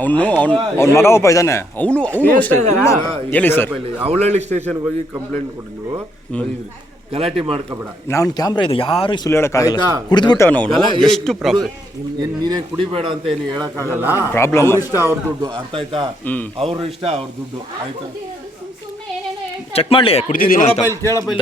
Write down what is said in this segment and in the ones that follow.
ಅವ್ನ ಮಗ ಒಬ್ಬ ಇದ್ದಾನೆ, ಅವನು ಅಷ್ಟೇ. ಹೇಳಿ ಸರ್. ಅವಳಹಳ್ಳಿ ಸ್ಟೇಷನ್ಗೆ ಹೋಗಿ ಕಂಪ್ಲೇಂಟ್ ಕೊಡಿ ನೀವು, ಗಲಾಟೆ ಮಾಡ್ಕೋಬೇಡ. ನಾನು ಕ್ಯಾಮ್ರಾ ಇದು ಯಾರು ಸುಳ್ಳು ಹೇಳಕ್ಕಾಗಲ್ಲ. ಕುಡಿದ್ಬಿಟ್ಟ ನಾವು ಎಷ್ಟು ಪ್ರಾಬ್ಲಮ್. ನೀನೇ ಕುಡಿಬೇಡ ಅಂತ ಏನು ಹೇಳಕ್ಕಾಗಲ್ಲ. ಪ್ರಾಬ್ಲಮ್ ಇಷ್ಟ ಅವ್ರ ದುಡ್ಡು, ಅರ್ಥ ಆಯ್ತಾ? ಅವ್ರ ಇಷ್ಟ ಅವ್ರ ದುಡ್ಡು, ಆಯ್ತಾ? ಚೆಕ್ ಮಾಡ್ಲಿ ಕುಡಿದಿದ್ದೀನಿ ಅಂತ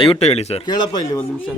ದಯವಿಟ್ಟು ಹೇಳಿ ಸರ್. ಕೇಳಪ್ಪ ಇಲ್ಲಿ ಒಂದು ನಿಮಿಷ.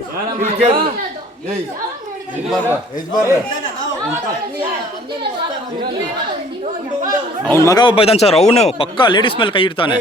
ಅವ್ನ ಮಗ ಒಬ್ಬ ಇದ್ದಾನೆ ಸರ್, ಅವನು ಪಕ್ಕಾ ಲೇಡೀಸ್ ಮೇಲೆ ಕೈ ಇಡ್ತಾನೆ.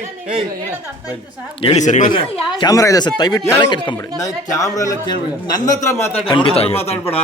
ಹೇಳಿ ಸರ್, ಹೇಳಿ. ಕ್ಯಾಮ್ರಾ ಇದೆ ಸರ್, ದಯವಿಟ್ಟು ತಲೆ ಕೆಡ್ಕೊಂಬೇಡಿ. ಕ್ಯಾಮ್ರಾ ಎಲ್ಲ ಕೇಳ್ಬೇಡಿ, ನನ್ನ ಹತ್ರ ಖಂಡಿತ ಮಾತಾಡ್ಬೇಡ.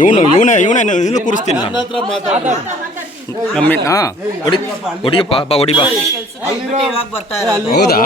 ಇವನು ಕೂರಿಸ್ತೀನಿ ನಾನು. ಹೊಡಿಯಪ್ಪ ಬಾ, ಹೊಡಿ ಬಾ. ಹೌದಾ?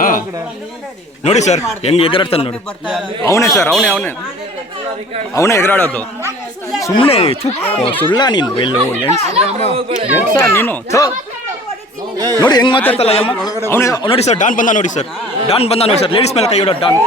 ನೋಡಿ ಸರ್ ಹೆಂಗೆ ಎಗರಾಡ್ತಾನೆ ನೋಡಿ. ಅವನೇ ಸರ್, ಅವನೇ ಎಗರಾಡೋದು. ಸುಮ್ಮನೆ ಸುಳ್ಳ ನೀನು ಎಲ್ಲೋ ಎಣ್ಸ ನೀನು. ನೋಡಿ ಹೆಂಗ್ ಮಾತಾಡ್ತಲ್ಲ ಅಮ್ಮ. ಅವನೇ ನೋಡಿ ಸರ್, ಡಾನ್ ಬಂದ ನೋಡಿ ಸರ್, ಲೇಡೀಸ್ ಮೇಲೆ ಕೈ ಇಡೋ ಡಾನ್.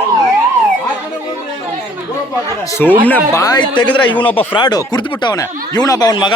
ಸುಮ್ಮನೆ ಬಾಯ್ ತೆಗೆದ್ರೆ ಇವನೊಬ್ಬ ಫ್ರಾಡು, ಕುಡ್ದ್ಬಿಟ್ಟವನೆ. ಇವನೊಬ್ಬ ಅವನ ಮಗ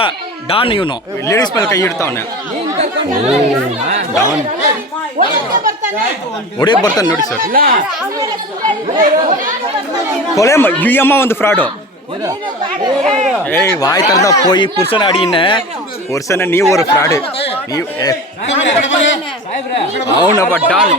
ಡಾನ್, ಇವನು ಲೇಡೀಸ್ ಮೇಲೆ ಕೈ ಇಡ್ತಾವನೆ. ಡಾನ್ ಹೊಡೆಯಕ್ಕೆ ಬರ್ತಾನೆ ನೋಡಿ ಸರ್. ಕೊಲೆ ಈ ಅಮ್ಮ ಒಂದು ಫ್ರಾಡು. ஏய் வாய் திறந்தா போய் புருஷன் அடின்னு புருஷனை நீ ஒரு ஃப்ராடு. நீ அவனை பட்டான்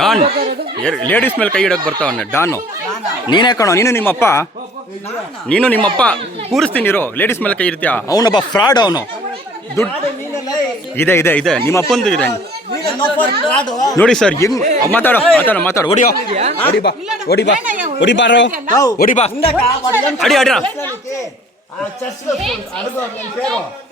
ಡಾನ್ ಲೇಡೀಸ್ ಮೇಲೆ ಕೈ ಇಡಕ್ ಬರ್ತಾವನ್ನ ಡಾನು. ನೀನೇ ಕಣೋ, ನೀನು ನಿಮ್ಮಪ್ಪ ಕೂರಿಸ್ತೀನಿರೋ, ಲೇಡೀಸ್ ಮೇಲೆ ಕೈ ಇರ್ತೀಯ. ಅವನೊಬ್ಬ ಫ್ರಾಡ್. ಅವನು ದುಡ್ಡು ಇದೆ ನಿಮ್ಮ ಅಪ್ಪಂದು ಇದೆ ನೋಡಿ ಸರ್. ಹೆಂಗ್ ಮಾತಾಡೋ ಹೊಡಿಯೋ, ಹೊಡಿ ಬಾರೋ, ಅಡಿ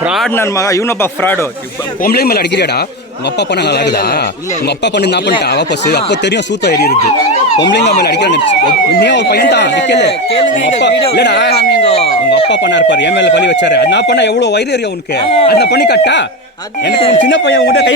ಫ್ರಾಡ್. ನನ್ನ ಮಗ ಇವನೊಬ್ಬ ಫ್ರಾಡು. பொம்பளை மேல அடிக்கிறியாடா? உங்க அப்பா பண்ண நல்லா இருக்குதா? உங்க அப்பா பண்ணி நான் பண்ணிட்டா வாபஸ். அப்போ தெரியும் சூத்த ஏறி இருக்கு. பொம்பளைங்க மேல அடிக்கிற நீ ஒரு பையன் தான். இல்லடா, உங்க அப்பா பண்ணாரு பாரு, என் மேல பழி வச்சாரு. அது நான் பண்ணா எவ்வளவு வயிறு ஏறியா உனக்கு? அதை பண்ணி கட்டா. எனக்கு ஒரு சின்ன பையன் உங்கள்கிட்ட கை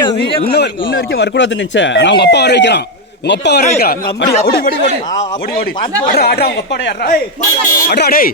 இன்ன வரைக்கும் வரக்கூடாதுன்னு நினைச்சேன். ஆனா உங்க அப்பா வர வைக்கிறான். உங்க அப்பா வர வைக்கிறான். ஆடுறா உங்க அப்பாடே அட்ரா டேய்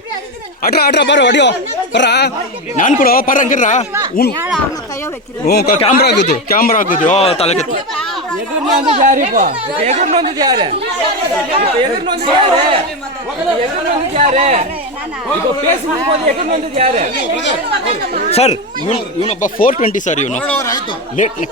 அட்ரா பாரு வடியோ பர்றா. நான் கூட பர்றா இங்கறா. கேமரா ஆகுது. ஓ தலைக்கு ಎಗರ್ನೊಂದು ಜಾರಿಪ್ಪ, ಎಗರ್ನೊಂದು ಜಾರೆ, ಎಗರ್ನೊಂದು ಜಾರೆ, ಈಗ ಫೇಸ್ಬುಕ್ ಹೋಗಿ ಎಗರ್ನೊಂದು ಜಾರೆ. ಸರ್ ಇವನೊಬ್ಬ 420 ಸರ್. ಇವನು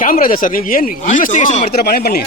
ಕ್ಯಾಮ್ರಾ ಇದೆ ಸರ್. ನೀವು ಏನು ಇನ್ವೆಸ್ಟಿಗೇಷನ್ ಮಾಡ್ತೀರಾ? ಮನೆ ಬನ್ನಿ.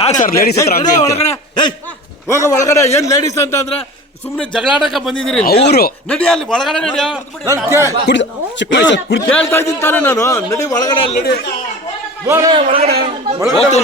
ಯಾಕೆ ಸರ್ ಲೇಡೀಸ್ ಹತ್ರ ಹೋಗ ಒಳಗಡೆ. ಏನ್ ಲೇಡೀಸ್ ಅಂತ ಅಂದ್ರೆ ಸುಮ್ಮನೆ ಜಗಳಾಡಕ ಬಂದಿದ್ದೀರಿ ಅವರು. ನಡಿ ಅಲ್ಲಿ ಒಳಗಡೆ ನಡಿ. ಕೇಳ್ತಾ ಇದ್ದೀನಿ ತಾನೆ ನಾನು. ನಡಿ ಒಳಗಡೆ, ನಡಿ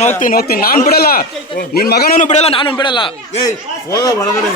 ಹೋಗ್ತೀನಿ. ನಾನ್ ಬಿಡಲ್ಲ, ನಿನ್ ಮಗನೂ ಬಿಡಲ್ಲ, ನಾನು ಬಿಡಲ್ಲ. ಹೋಗ ಒಳಗಡೆ.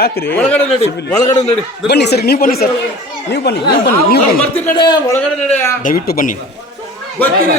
ಯಾಕ್ರಿ? ಒಳಗಡೆ ನಡಿ. ಬನ್ನಿ ಸರ್, ನೀವು ಬನ್ನಿ ಸರ್, ನೀವು ಬನ್ನಿ. ಬರ್ತೀನಿ ನಡಿ, ಒಳಗಡೆ ನಡಿ. ದಯವಿಟ್ಟು ಬನ್ನಿ.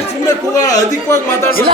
ಸುಮ್ಮನೆ ಅಧಿಕವಾಗಿ ಮಾತಾಡ್ತಿಲ್ಲ.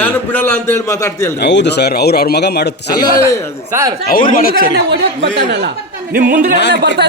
ನಾನು ಬಿಡಲ್ಲ ಅಂತ ಹೇಳಿ ಮಾತಾಡ್ತೀಯಲ್ಲ. ಹೌದು ಸರ್, ಅವ್ರ ಮಗ ಮಾಡುತ್ತೆ ಸರಿ. ಅವ್ರು ಮಾಡೋದು ಸರಿ. ನಿಮ್ ಮುಂದ್ಗಡೆ ಬರ್ತಾ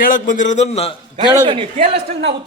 ಕೇಳಕ್ ಬಂದಿರೋದನ್ನ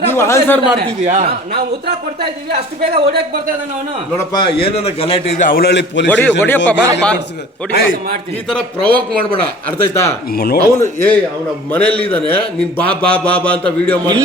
ನೀವು ಆನ್ಸರ್ ಮಾಡ್ತಿದ್ಯಾ? ನಾವು ಉತ್ತರ ಕೊಡ್ತಾ ಇದೀವಿ. ಅಷ್ಟು ಬೇಗ ಹೊಡಿಯಕ್ ಬರ್ತಾ ಇದ್ದಾನೆ ಅವನು. ನೋಡಪ್ಪ, ಏನನ್ನ ಗಲಾಟೆ ಇದೆ ಅವಳಹಳ್ಳಿ ಪೊಲೀಸ್ ಈ ತರ ಪ್ರವೋಕ್ ಮಾಡ್ಬೇಡ, ಅರ್ಥ ಆಯ್ತಾ? ಅವನು ಅವನ ಮನೆಯಲ್ಲಿ ಇದ್ದಾನೆ, ನೀನ್ ಬಾ ಅಂತ ವಿಡಿಯೋ ಮಾಡಿ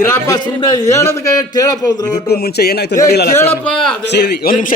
ಇರಪ್ಪ. ಸುಮ್ನೆ ಹೇಳೋದಕ್ಕೆ ಕೇಳಪ್ಪ. ಮುಂಚೆ ಏನಾಯ್ತು ಕೇಳಪ್ಪ. ಒಂದ್ ನಿಮಿಷ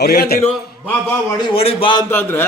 ಅವ್ರು ಹೇಳ್ತಾರೆ ಬಾ ಹೊಡಿ ಬಾ ಅಂತ ಅಂದ್ರೆ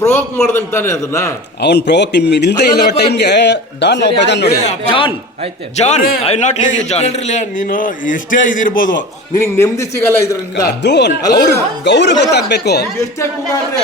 ಪ್ರವೋಕ್ ಮಾಡ್ದಂಗ್ ತಾನೆ ಅದನ್ನ. ಅವ್ನ್ ಪ್ರವೋಕ್ ಇಲ್ದೇ ಇಲ್ಲ ಟೈಮ್ಗೆ ಡಾನ್ ನೋಡಿ. John I will not leave you John. ನೀನು ಎಷ್ಟೇ ಇದಿರ್ಬೋದು, ನಿನಗೆ ನೆಮ್ಮದಿ ಸಿಗಲ್ಲ ಇದರಿಂದ. ಅದು ಅವ್ರು ಗೌರವ ಗೊತ್ತಾಗ್ಬೇಕು. ಎಷ್ಟೇ ಕೂಗಾಡ್ರಿ,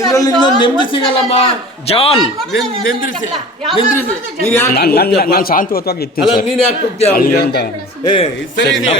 ಇದರಲ್ಲಿ ನೆಮ್ಮದಿ ಸಿಗಲ್ಲಮ್ಮ. ಜಾನ್ ನಿಂದ್ರಿಸಿ. ನಾನು ಶಾಂತಿಯುತವಾಗಿ ಇತ್ತು. ನೀನ್ ಯಾಕೆ ಕೂಗ್ತೀಯ?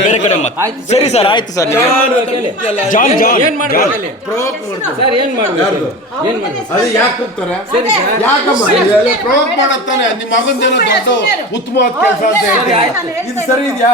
ಬೇರೆ ಕಡೆ ಸರಿ ಸರ್, ಆಯ್ತು ಸರ್. ಜಾನ್ ಪ್ರವೋಕ್ ಸರ್, ಏನ್ ಮಾಡುದು? ಅದು ಯಾಕೆ ಕೂಗ್ತಾರೆ? ಯಾಕಮ್ಮ ಪ್ರವೋಕ್ ಮಾಡತ್ತಾನೆ? ನಿಮ್ಮ ಮಗಂದೇನೋ ದೊಡ್ಡ ಉತ್ತಮವಾದ ಕೆಲಸ ಅಂತ ಹೇಳ್ತೀನಿ. ಇದು ಸರಿ ಇದೆಯಾ?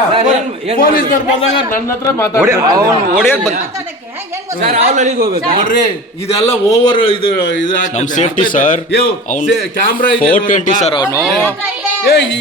ಪೊಲೀಸರು ಬಂದಾಗ ನನ್ನ ಹತ್ರ ಮಾತಾಡಿ ಸರ್ ಅವಳಿಗೆ ಹೋಗ್ಬೇಕು ನೋಡ್ರಿ ಇದೆಲ್ಲ ಓವರ್ ಇದು ನಮ್ ಸೇಫ್ಟಿ ಸರ್ ಅವ್ನು ಕ್ಯಾಮ್ರಾ 420 ಸರ್ ಅವನು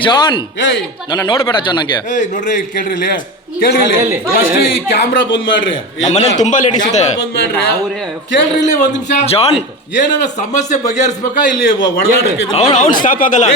ಜಾನ್ ನನ್ನ ನೋಡ್ಬೇಡ ಜಾನ್ ನಂಗೆ ನೋಡ್ರಿ ಕೇಳ್ರಿ ಇಲ್ಲಿ ಕೇಳ್ರಿ ಫಸ್ಟ್ ಈ ಕ್ಯಾಮ್ರಾ ಬಂದ್ ಮಾಡ್ರಿ ನಮ್ಮನೇಲಿ ತುಂಬಾ ಲೇಡೀಸ್ ಇದೆ ಬಂದ್ ಮಾಡ್ರಿ ಕೇಳ್ರಿ ಇಲ್ಲಿ ಒಂದ್ ನಿಮಿಷ ಜಾನ್ ಏನಾರ ಸಮಸ್ಯೆ ಬಗೆಹರಿಸ್ಬೇಕಾ ಇಲ್ಲಿ ಅವ್ನು ಸ್ಟಾಪ್ ಆಗಲ್ಲ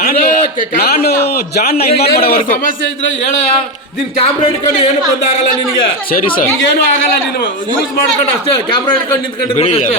ನಾನು ಜಾನ್ ನ ಇನ್ವಾಲ್ವ್ ಮಾಡೋವರೆಗೂ ಸಮಸ್ಯೆ ಇದ್ರೆ ಹೇಳಯ್ಯ ನಿನ್ ಕ್ಯಾಮ್ರಾ ಹಿಡ್ಕೊಂಡು ಏನು ಬಂದಾಗಲ್ಲ ನಿನಗೆ ಸರಿ ಸರ್ ಏನು ಆಗಲ್ಲ ನೀನು ಯೂಸ್ ಮಾಡ್ಕೊಂಡು ಅಷ್ಟೇ ಕ್ಯಾಮ್ರಾ ಹಿಡ್ಕೊಂಡು ನಿಂತ್ಕೊಂಡಿರ್ಬೇಕು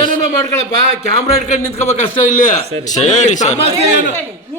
ಏನೇನೋ ಮಾಡ್ಕೊಳಪ್ಪ ಕ್ಯಾಮ್ರಾ ಹಿಡ್ಕೊಂಡು ನಿಂತ್ಕೋಬೇಕು ಅಷ್ಟೇ ಇಲ್ಲಿ ಸರಿ ಸರ್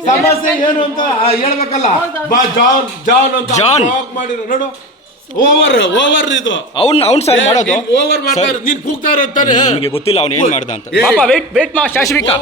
ಸಮಸ್ಯೆ ಏನು ಅಂತ ಹೇಳ್ಬೇಕಲ್ಲ ಬಾ ಜಾನ್ ಜಾನ್ ಅಂತ ಜಾನ್ ಮಾಡಿರೋ ನೋಡು ಓವರ್ ಇದು ಅವ್ನು ಸರ್ ಮಾಡೋದು ಓವರ್ ಮಾಡ್ತಾ ಇರೋದು ನೀನ್ ಕೂಗ್ತಾ ಇರೋದು ನಿಮಗೆ ಗೊತ್ತಿಲ್ಲ ಅವ್ನು ಏನ್ ಮಾಡ್ದ ಅಂತ ಪಾಪ ವೇಟ್ ಮಾ ಶಾಶ್ವಿಕಾ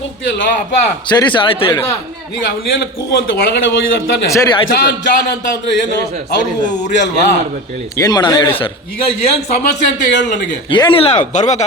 ಕೂಗ್ತಿಯಲ್ಲ ಅಪ್ಪ ಸರಿ ಸರ್ ಆಯ್ತು ಹೇಳಿ ಈಗ ಅವನೇನು ಕೂಗು ಅಂತ ಒಳಗಡೆ ಹೋಗಿದಾರೆ ತಾನೆ ಸರಿ ಆಯ್ತು ಜಾನ್ ಜಾನ್ ಅಂತ ಅಂದ್ರೆ ಏನು ಅವ್ರು ಉರಿ ಅಲ್ವಾ ಏನ್ ಮಾಡೋಣ ಹೇಳಿ ಸರ್ ಈಗ ಏನ್ ಸಮಸ್ಯೆ ಅಂತ ಹೇಳು ನನಗೆ ಏನಿಲ್ಲ ಬರುವಾಗ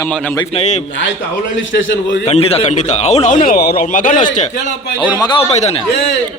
ನಮ್ಮ ಲೈಫ್ ನ ಆಯ್ತು ಅವಳಹಳ್ಳಿ ಸ್ಟೇಷನ್ ಹೋಗಿ ಖಂಡಿತ ಅವನಲ್ಲ ಅವ್ರ ಮಗನೂ ಅಷ್ಟೇ ಅವ್ರ ಮಗ ಒಬ್ಬ ಇದ್ದಾನೆ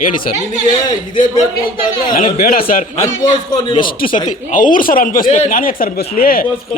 ಹೇಳಿ ಸರ್ ನಿನಗೆ ಇದೇ ಬೇಕು ಅಂತ ಅಂದ್ರೆ ನನಗೆ ಬೇಡ ಸರ್ ಅನ್ಭವಿಸ್ಕೊ ನೀನು ಎಷ್ಟು ಸತಿ ಅವ್ರು ಸರ್ ಅನ್ಭವಿಸ್ಬೇಕು ನಾನು ಯಾಕೆ ಸರ್ ಅನ್ಭವಿಸ್ಲಿ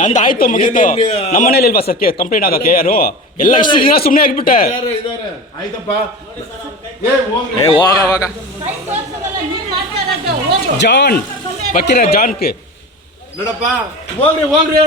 ನಂದು ಆಯ್ತು ಮುಗೀತು ನಮ್ಮ ಮನೇಲಿ ಇಲ್ವಾ ಸರ್ ಕಂಪ್ಲೇಂಟ್ ಆಗಕ್ಕೆ ಯಾರು ಎಲ್ಲ ಇಷ್ಟು ದಿನ ಸುಮ್ಮನೆ ಆಗ್ಬಿಟ್ಟೆ ಆಯ್ತಪ್ಪ ಹೋಗ ಜಾನ್ ಬಕ್ಕಿರ ಜಾನ್ಗೆ ನೋಡಪ್ಪ ಹೋಗ್ರಿ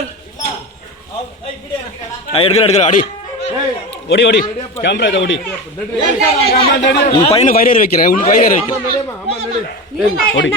ಎಡ್ಗರ ಅಡಿ ಹೊಡಿ ಕ್ಯಾಮ್ರಾ ಇದೆ ಹೊಡಿ ಉನ್ ಪೈನ ವೈರರ್ ವೇಕಿರ ಉನ್ ವೈರರ್ ವೇಕಿರ ಹೊಡಿ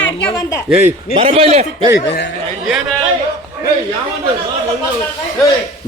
ಏಯ್ ಬರಪ್ಪ ಇಲ್ಲಿ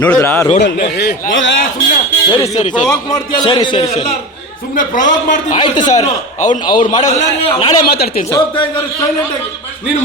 ನೋಡಿದ್ರಾ ರೋಡಲ್ಲಿ ಸರಿ ಸುಮ್ಮನೆ ಪ್ರವೋಕ್ ಮಾಡ್ತೀನಿ ಆಯ್ತು ಸರ್ ಅವ್ರು ಮಾಡೋದು ನಾಳೆ ಮಾತಾಡ್ತೀನಿ ಸರ್ ನೀನು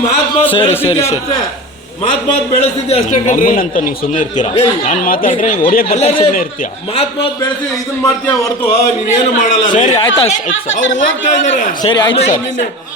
ಮಾತ್ ಬೆಳೆಸಿದ್ದೆ ಅಷ್ಟೇ ಅಂತ ನೀವು ಸುಮ್ಮನೆ ಇರ್ತೀರಾ ನಾನು ಮಾತಾಡಿದ್ರೆ ನೀವು ಹೊಡಿಯಕ್ಕೆ ಬರ್ತಾರೆ ಸುಮ್ಮನೆ ಇರ್ತೀಯ ಮಾತ್ ಬೆಳೆಸಿ ಇದನ್ನ ಮಾಡ್ತೀಯ ಹೊರತು ನೀನೇನು ಮಾಡಲ್ಲ ಸರಿ ಆಯ್ತಾ ಅವ್ರು ಹೋಗ್ತಾ ಇದಾರೆ ಸರಿ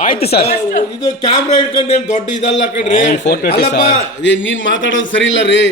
ಆಯ್ತು ಸರ್ ಇದು ಕ್ಯಾಮ್ರಾ ಇಟ್ಕೊಂಡು ಏನ್ ದೊಡ್ಡ ಇದಲ್ಲ ಕಣ್ರಿ ಅಲ್ಲಪ್ಪ ನೀನ್ ಮಾತಾಡೋದು ಸರಿ ಇಲ್ಲ ರೀ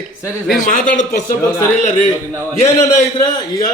ನೀನ್ ಮಾತಾಡೋದು ಫಸ್ಟ್ ಆಫ್ ಆಲ್ ಸರಿ ಇಲ್ಲ ರೀ ಏನನ್ನ ಇದ್ರೆ ಈಗ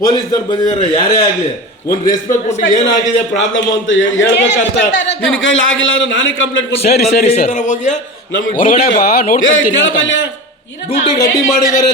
ಪೊಲೀಸ್ನವ್ರು ಬಂದಿದ್ದಾರೆ ಯಾರೇ ಆಗ್ಲಿ ಒಂದ್ ರೆಸ್ಪೆಕ್ಟ್ ಕೊಟ್ಟು ಏನಾಗಿದೆ ಪ್ರಾಬ್ಲಮ್ ಅಂತ ಹೇಳ್ಬೇಕಂತ ನಿನ್ ಕೈಲಿ ಆಗಿಲ್ಲ ಅಂದ್ರೆ ನಾನೇ ಕಂಪ್ಲೇಂಟ್ ಕೊಡ್ತೀನಿ ಹೋಗಿ ಹೊರಗಡೆ ಬಾ ನೋಡ್ತೀನಿ ಡ್ಯೂಟಿಗೆ ಅಡ್ಡಿ ಮಾಡಿದ್ದಾರೆ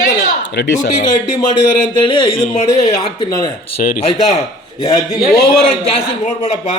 ಅಡ್ಡಿ ಮಾಡಿದ್ದಾರೆ ಅಂತ ಹೇಳಿ ಇದನ್ನ ಮಾಡಿ ಹಾಕ್ತೀನಿ ನಾನೇ ಆಯ್ತಾ ಓವರ್ ಆಗಿ ಜಾಸ್ತಿ ನೋಡ್ಬೇಡಪ್ಪ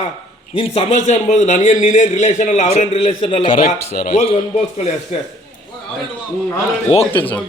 ನಿನ್ ಸಮಸ್ಯೆ ಅನ್ಬೋದು ನನಗೇನ್ ನೀನೇನ್ ರಿಲೇಷನ್ ಅಲ್ಲ ಅವ್ರೇನ್ ರಿಲೇಷನ್ ಅಲ್ಲ ಹೋಗಿ ಅನ್ಭವಿಸ್ಕೊಳ್ಳಿ ಅಷ್ಟೇ ಹೋಗ್ತೀನಿ ಸರ್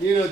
ನೀನು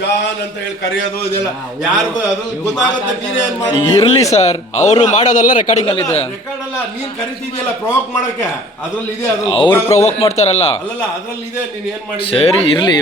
ಜಾನ್ ಅಂತ ಹೇಳಿ ಕರೆಯೋದು ಇದೆಲ್ಲ ಯಾರಿಗೂ ಅದ್ರಲ್ಲಿ ಗೊತ್ತಾಗುತ್ತೆ ನೀನೇನ್ ಮಾಡಿ ಇರ್ಲಿ ಸರ್ ಅವರು ಮಾಡೋದೆಲ್ಲ ರೆಕಾರ್ಡಿಂಗ್ ಅಲ್ಲಿ ಇದೆ ರೆಕಾರ್ಡ್ ಅಲ್ಲ ನೀನ್ ಕರಿತಿದ್ಯಲ್ಲ ಪ್ರವೋಕ್ ಮಾಡಕ್ಕೆ ಅದ್ರಲ್ಲಿ ಇದೆ ಅವ್ರು ಪ್ರವೋಕ್ ಮಾಡ್ತಾರಲ್ಲ ಅಲ್ಲಲ್ಲ ಅದ್ರಲ್ಲಿ ಇದೆ ನೀನ್ ಏನ್ ಮಾಡಿ ಸರಿ ಇರ್ಲಿ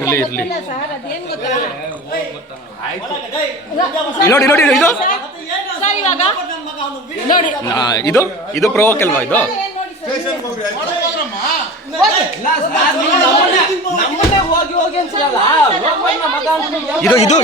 ಇದು ಪ್ರವೋಕ್ ಅಲ್ವಾ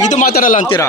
ಇದು ಮಾತಾಡಲ್ಲ ಅಂತೀರಾ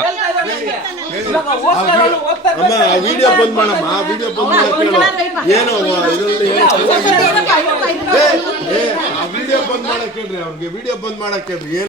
ಅಮ್ಮ ವಿಡಿಯೋ ಬಂದ್ ಮಾಡಮ್ಮ ವಿಡಿಯೋ ಬಂದ್ ಮಾಡಕ್ಕೆ ಏನೋ ಇದರಲ್ಲಿ ವಿಡಿಯೋ ಬಂದ್ ಮಾಡಕ್ಕೆ ಹೇಳ್ರಿ ಅವ್ರಿಗೆ ವಿಡಿಯೋ ಬಂದ್ ಮಾಡಕ್ಕೆ ಹೇಳ್ರಿ